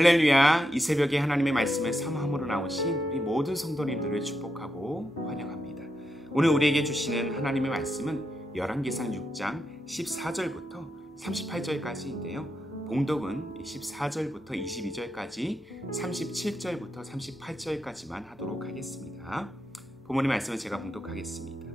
할렐루야. 이 새벽에 하나님의 말씀을 사모함으로 나오신 우리 모든 성도님들을 축복하고 환영합니다. 오늘 우리에게 주시는 하나님의 말씀은 열왕기상 6장 14절부터 38절까지인데요. 봉독은 14절부터 22절까지 37절부터 38절까지만 하도록 하겠습니다. 본문의 말씀을 제가 봉독하겠습니다.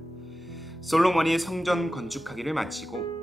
솔로몬이 성전 건축하기를 마치고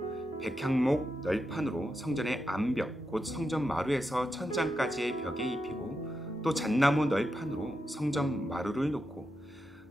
백향목 널판으로 성전의 암벽 곧 성전 마루에서 천장까지의 벽에 입히고 또 잣나무 널판으로 성전 마루를 놓고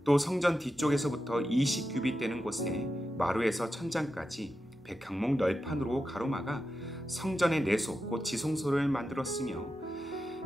또 성전 뒤쪽에서부터 20규빗 되는 곳에 마루에서 천장까지 백향목 널판으로 가로막아 성전의 내소 곧 지성소를 만들었으며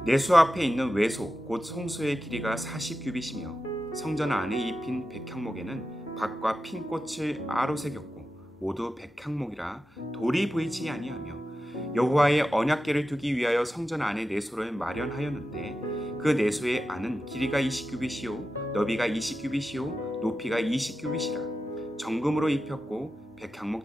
내소 앞에 있는 외소 곧 송소의 길이가 40규빗이며 성전 안에 입힌 백향목에는 밭과 핀 꽃을 아로 새겼고 모두 백향목이라 돌이 보이지 아니하며 여호와의 언약궤를 두기 위하여 성전 안에 내소를 마련하였는데 그 내소의 안은 길이가 20규빗이요 너비가 20규빗이요 높이가 20규빗이라 정금으로 입혔고 백향목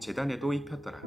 제단에도 입혔더라.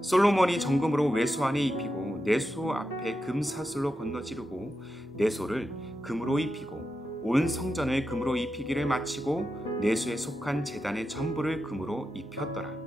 솔로몬이 정금으로 외소 안에 입히고 내소 앞에 금사슬로 건너지르고 내소를 금으로 입히고 온 성전을 금으로 입히기를 마치고 내소에 속한 제단의 전부를 금으로 입혔더라.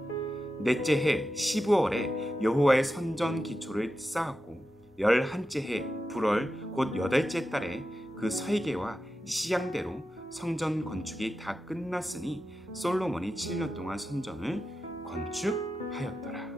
넷째 해 15월에 여호와의 선전 기초를 쌓았고 11째 해 불월 곧 8째 달에 그 서이계와 시향대로 성전 건축이 다 끝났으니 솔로몬이 7년 동안 성전을 건축하였더라.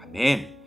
아멘.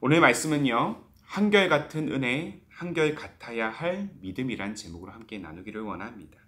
오늘 말씀은요, 한결같은 은혜, 한결같아야 할 믿음이란 제목으로 함께 나누기를 원합니다.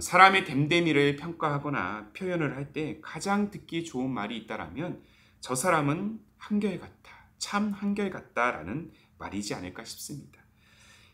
사람의 됨됨이를 평가하거나 표현을 할 때 가장 듣기 좋은 말이 있다라면 저 사람은 한결같다, 참 한결같다라는 말이지 않을까 싶습니다.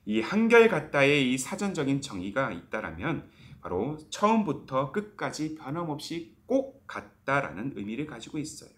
이 한결같다의 이 사전적인 정의가 있다라면 바로 처음부터 끝까지 변함없이 꼭 같다라는 의미를 가지고 있어요.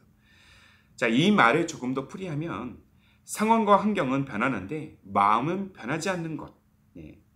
자, 이 말을 조금 더 풀이하면 상황과 환경은 변하는데 마음은 변하지 않는 것,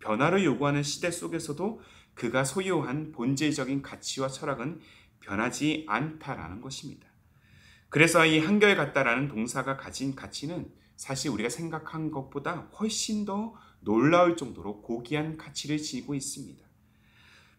변화를 요구하는 시대 속에서도 그가 소유한 본질적인 가치와 철학은 변하지 않다라는 것입니다. 그래서 이 한결같다라는 동사가 가진 가치는 사실 우리가 생각한 것보다 훨씬 더 놀라울 정도로 고귀한 가치를 지니고 있습니다.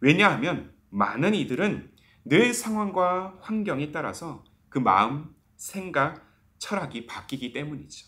왜냐하면 많은 이들은 늘 상황과 환경에 따라서 그 마음, 생각, 철학이 바뀌기 때문이죠.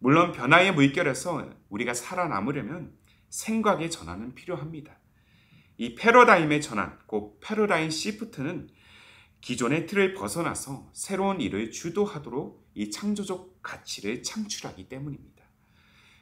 물론 변화의 물결에서 우리가 살아남으려면 생각의 전환은 필요합니다. 이 패러다임의 전환, 곧 패러다임 시프트는 기존의 틀을 벗어나서 새로운 일을 주도하도록 이 창조적 가치를 창출하기 때문입니다.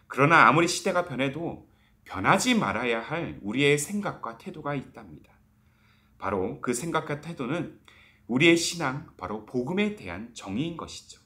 그러나 아무리 시대가 변해도 변하지 말아야 할 우리의 생각과 태도가 있답니다. 바로 그 생각과 태도는 우리의 신앙, 바로 복음에 대한 정의인 것이죠.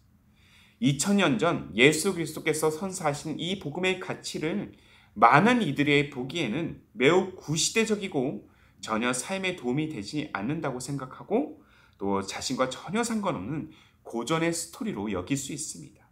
2000년 전 예수 그리스도께서 선사하신 이 복음의 가치를 많은 이들의 보기에는 매우 구시대적이고 전혀 삶에 도움이 되지 않는다고 생각하고 또 자신과 전혀 상관없는 고전의 스토리로 여길 수 있습니다.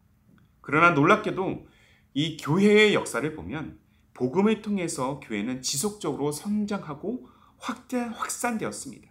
그러나 놀랍게도 이 교회의 역사를 보면 복음을 통해서 교회는 지속적으로 성장하고 확산되었습니다.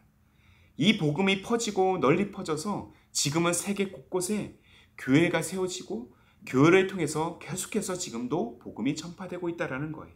이 복음이 퍼지고 널리 퍼져서 지금은 세계 곳곳에 교회가 세워지고 교회를 통해서 계속해서 지금도 복음이 전파되고 있다는 거예요.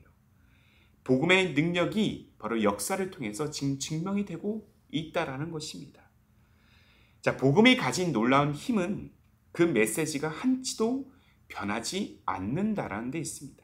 복음의 능력이 바로 역사를 통해서 지금 증명이 되고 있다는 것입니다. 자, 복음이 가진 놀라운 힘은 그 메시지가 한치도 변하지 않는다라는 데 있습니다.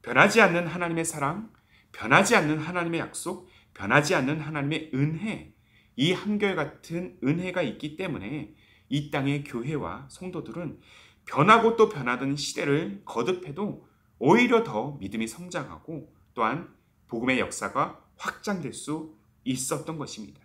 변하지 않는 하나님의 사랑, 변하지 않는 하나님의 약속, 변하지 않는 하나님의 은혜, 이 한결같은 은혜가 있기 때문에 이 땅의 교회와 성도들은 변하고 또 변하던 시대를 거듭해도 오히려 더 믿음이 성장하고 또한 복음의 역사가 확장될 수 있었던 것입니다.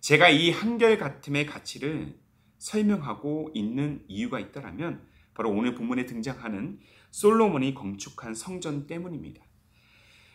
제가 이 한결같음의 가치를 설명하고 있는 이유가 있다면 바로 오늘 본문에 등장하는 솔로몬이 건축한 성전 때문입니다.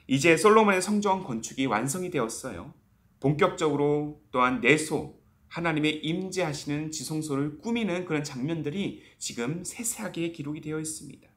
이제 솔로몬의 성전 건축이 완성이 되었어요. 본격적으로 또한 내소, 하나님의 임재하시는 지성소를 꾸미는 그런 장면들이 지금 세세하게 기록이 되어 있습니다.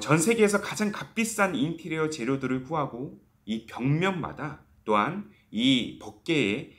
전 세계에서 가장 값비싼 인테리어 재료들을 구하고 이 벽면마다 또한 이 법궤에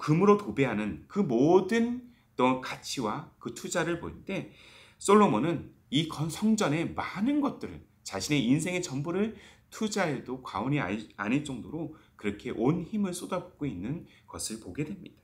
금으로 도배하는 그 모든 또 가치와 그 투자를 볼 때 솔로몬은 이 성전에 많은 것들을 자신의 인생의 전부를 투자해도 과언이 아닐 정도로 그렇게 온 힘을 쏟아붓고 있는 것을 보게 됩니다.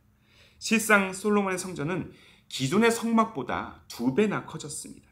실상 솔로몬의 성전은 기존의 성막보다 2배나 커졌습니다.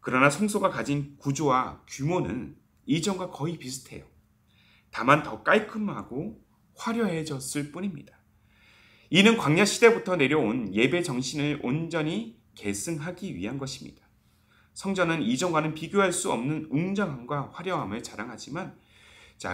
그러나 성소가 가진 구조와 규모는 이전과 거의 비슷해요. 다만 더 깔끔하고 화려해졌을 뿐입니다. 이는 광야 시대부터 내려온 예배 정신을 온전히 계승하기 위한 것입니다. 성전은 이전과는 비교할 수 없는 웅장함과 화려함을 자랑하지만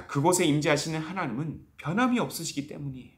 그곳에 임재하시는 하나님은 변함이 없으시기 때문이에요.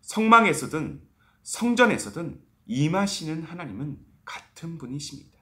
성막에서든 성전에서든 임하시는 하나님은 같은 분이십니다.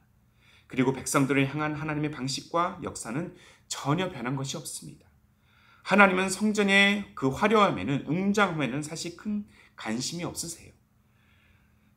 그리고 백성들을 향한 하나님의 방식과 역사는 전혀 변한 것이 없습니다. 하나님은 성전의 그 화려함에는, 웅장함에는 사실 큰 관심이 없으세요.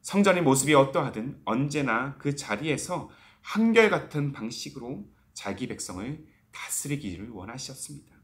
성전의 모습이 어떠하든 언제나 그 자리에서 한결같은 방식으로 자기 백성을 다스리기를 원하셨습니다.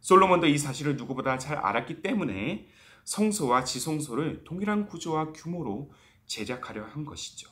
솔로몬도 이 사실을 누구보다 잘 알았기 때문에 성소와 지성소를 동일한 구조와 규모로 제작하려 한 것이죠.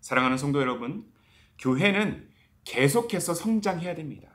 사랑하는 성도 여러분, 교회는 계속해서 성장해야 됩니다.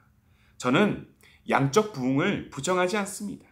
저는 양적 부흥을 부정하지 않습니다.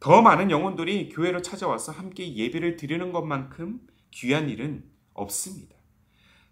더 많은 영혼들이 교회로 찾아와서 함께 예배를 드리는 것만큼 귀한 일은 없습니다.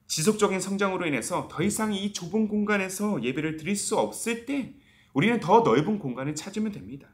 지속적인 성장으로 인해서 더 이상 이 좁은 공간에서 예배를 드릴 수 없을 때 우리는 더 넓은 공간을 찾으면 됩니다.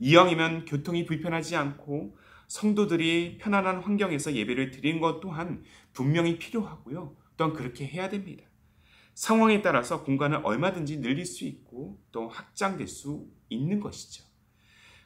이왕이면 교통이 불편하지 않고 성도들이 편안한 환경에서 예배를 드리는 것 또한 분명히 필요하고요. 또한 그렇게 해야 됩니다. 상황에 따라서 공간을 얼마든지 늘릴 수 있고 또 확장될 수 있는 것이죠.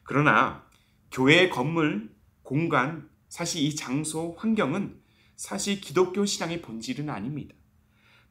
그러나 교회의 건물, 공간, 사실 이 장소, 환경은 사실 기독교 신앙의 본질은 아닙니다.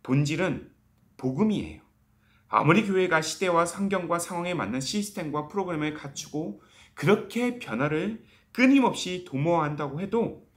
본질은 복음이에요. 아무리 교회가 시대와 환경과 상황에 맞는 시스템과 프로그램을 갖추고 그렇게 변화를 끊임없이 도모한다고 해도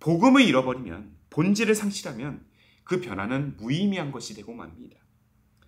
복음을 잃어버리면, 본질을 상실하면 그 변화는 무의미한 것이 되고 맙니다.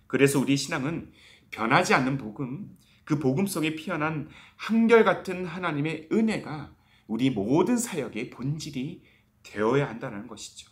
그래서 우리 신앙은 변하지 않는 복음, 그 복음 속에 피어난 한결같은 하나님의 은혜가 우리 모든 사역의 본질이 되어야 한다는 것이죠.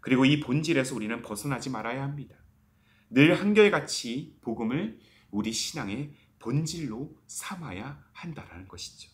그리고 이 본질에서 우리는 벗어나지 말아야 합니다. 늘 한결같이 복음을 우리 신앙의 본질로 삼아야 한다는 것이죠.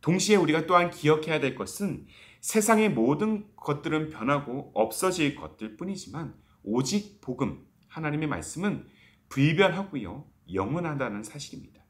동시에 우리가 또한 기억해야 될 것은 세상의 모든 것들은 변하고 없어질 것들 뿐이지만 오직 복음, 하나님의 말씀은 불변하고요, 영원하다는 사실입니다.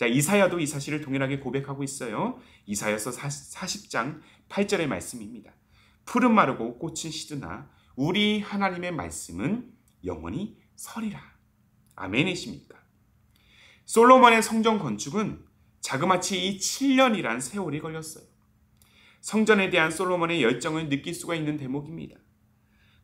이사야도 이 사실을 동일하게 고백하고 있어요. 이사야서 40장 8절의 말씀입니다. 풀은 마르고 꽃은 시드나 우리 하나님의 말씀은 영원히 서리라. 아멘이십니까? 솔로몬의 성전 건축은 자그마치 이 7년이란 세월이 걸렸어요. 성전에 대한 솔로몬의 열정을 느낄 수가 있는 대목입니다.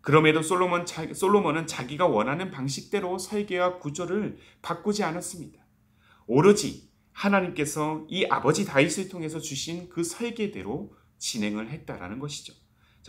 그럼에도 솔로몬은 자기가 원하는 방식대로 설계와 구조를 바꾸지 않았습니다. 오로지 하나님께서 이 아버지 다윗을 통해서 주신 그 설계대로 진행을 했다라는 것이죠.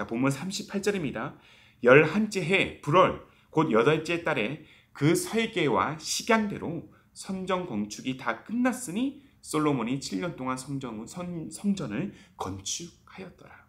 본문 38절입니다. 11째 해 불월 곧 8째 달에 그 설계와 식양대로 성전 건축이 다 끝났으니 솔로몬이 7년 동안 성전을 건축하였더라.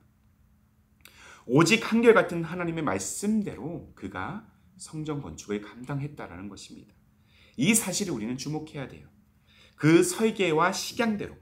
오직 한결같은 하나님의 말씀대로 그가 성전 건축을 감당했다라는 것입니다. 이 사실을 우리는 주목해야 돼요. 그 설계와 식양대로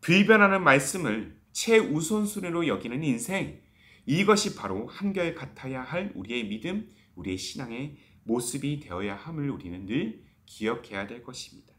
불변하는 말씀을 최우선순위로 여기는 인생, 이것이 바로 한결같아야 할 우리의 믿음, 우리의 신앙의 모습이 되어야 함을 우리는 늘 기억해야 될 것입니다.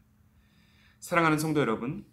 사랑하는 성도 여러분,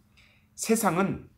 세상은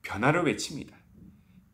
변화를 외칩니다.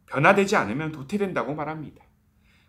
변화되지 않으면 도태된다고 말합니다.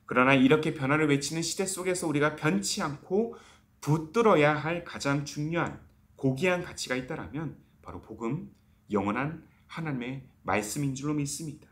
그러나 이렇게 변화를 외치는 시대 속에서 우리가 변치 않고 붙들어야 할 가장 중요한 고귀한 가치가 있다면 바로 복음, 영원한 하나님의 말씀인 줄로 믿습니다.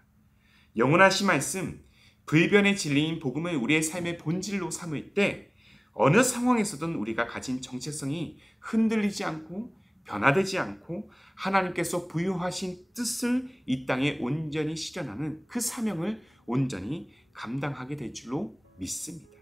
영원하신 말씀, 불변의 진리인 복음을 우리의 삶의 본질로 삼을 때 어느 상황에서든 우리가 가진 정체성이 흔들리지 않고 변화되지 않고 하나님께서 부여하신 뜻을 이 땅에 온전히 실현하는 그 사명을 온전히 감당하게 될 줄로 믿습니다.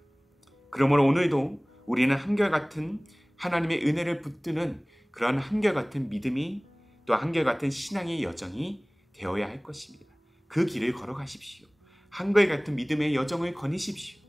그러므로 오늘도 우리는 한결같은 하나님의 은혜를 붙드는 그러한 한결같은 믿음이 또 한결같은 신앙의 여정이 되어야 할 것입니다. 그 길을 걸어가십시오. 한결같은 믿음의 여정을 거니십시오.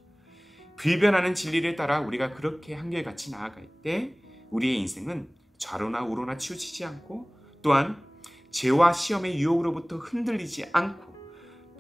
불변하는 진리를 따라 우리가 그렇게 한결같이 나아갈 때 우리의 인생은 좌로나 우로나 치우치지 않고 또한 죄와 시험의 유혹으로부터 흔들리지 않고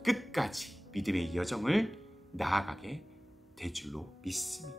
끝까지 믿음의 여정을 나아가게 될 줄로 믿습니다.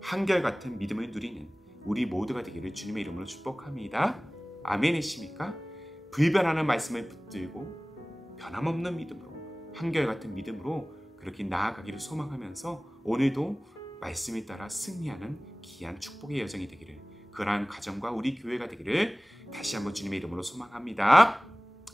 한결같은 믿음을 누리는 우리 모두가 되기를 주님의 이름으로 축복합니다. 아멘이십니까? 불변하는 말씀을 붙들고 변함없는 믿음으로 한결같은 믿음으로 그렇게 나아가기를 소망하면서 오늘도 말씀에 따라 승리하는 귀한 축복의 여정이 되기를, 그러한 가정과 우리 교회가 되기를 다시 한번 주님의 이름으로 소망합니다.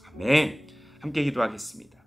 아멘. 함께 기도하겠습니다.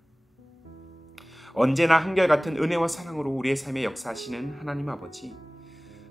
언제나 한결같은 은혜와 사랑으로 우리의 삶에 역사하시는 하나님 아버지,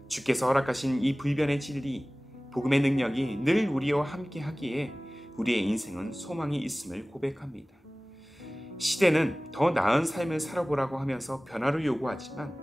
주께서 허락하신 이 불변의 진리, 복음의 능력이 늘 우리와 함께 하기에 우리의 인생은 소망이 있음을 고백합니다. 시대는 더 나은 삶을 살아보라고 하면서 변화를 요구하지만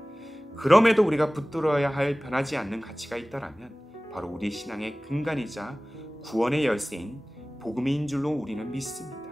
그럼에도 우리가 붙들어야 할 변하지 않는 가치가 있다라면 바로 우리 신앙의 근간이자 구원의 열쇠인 복음인 줄로 우리는 믿습니다.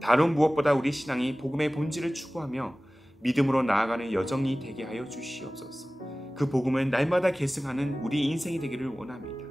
다른 무엇보다 우리 신앙이 복음의 본질을 추구하며 믿음으로 나아가는 여정이 되게 하여 주시옵소서. 그 복음을 날마다 계승하는 우리 인생이 되기를 원합니다.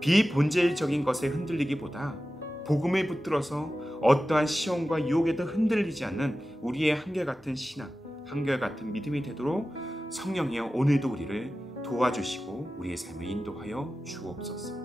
비본질적인 것에 흔들리기보다 복음을 붙들어서 어떠한 시험과 유혹에도 흔들리지 않는 우리의 한결같은 신앙, 한결같은 믿음이 되도록 성령이여 오늘도 우리를 도와주시고 우리의 삶을 인도하여 주옵소서.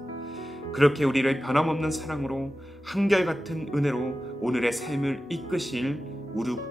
그렇게 우리를 변함없는 사랑으로 한결같은 은혜로 오늘의 삶을 이끄실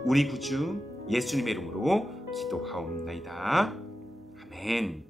우리 구주 예수님의 이름으로 기도하옵나이다. 아멘.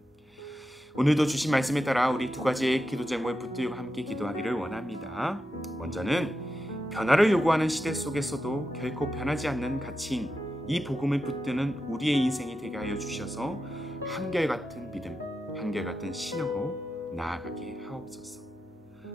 오늘도 주신 말씀에 따라 우리 두 가지의 기도 제목을 붙들고 함께 기도하기를 원합니다. 먼저는 변화를 요구하는 시대 속에서도 결코 변하지 않는 가치인 이 복음을 붙드는 우리의 인생이 되게 하여 주셔서 한결같은 믿음, 한결같은 신앙으로 나아가게 하옵소서.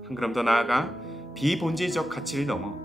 한 걸음 더 나아가 비본질적 가치를 넘어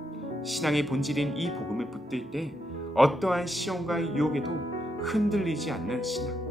신앙의 본질인 이 복음을 붙들 때 어떠한 시험과 유혹에도 흔들리지 않는 신앙,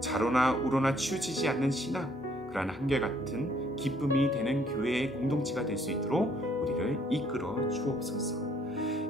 좌로나 우로나 치우치지 않는 신앙, 그러한 한결같은 기쁨이 되는 교회의 공동체가 될 수 있도록 우리를 이끌어 주옵소서.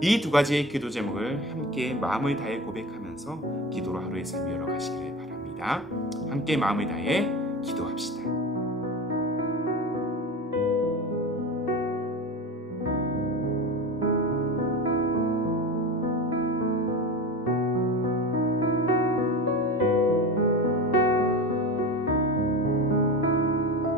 이 두 가지의 기도 제목을 함께 마음을 다해 고백하면서 기도로 하루의 삶을 열어가시기를 바랍니다. 함께 마음을 다해 기도합시다.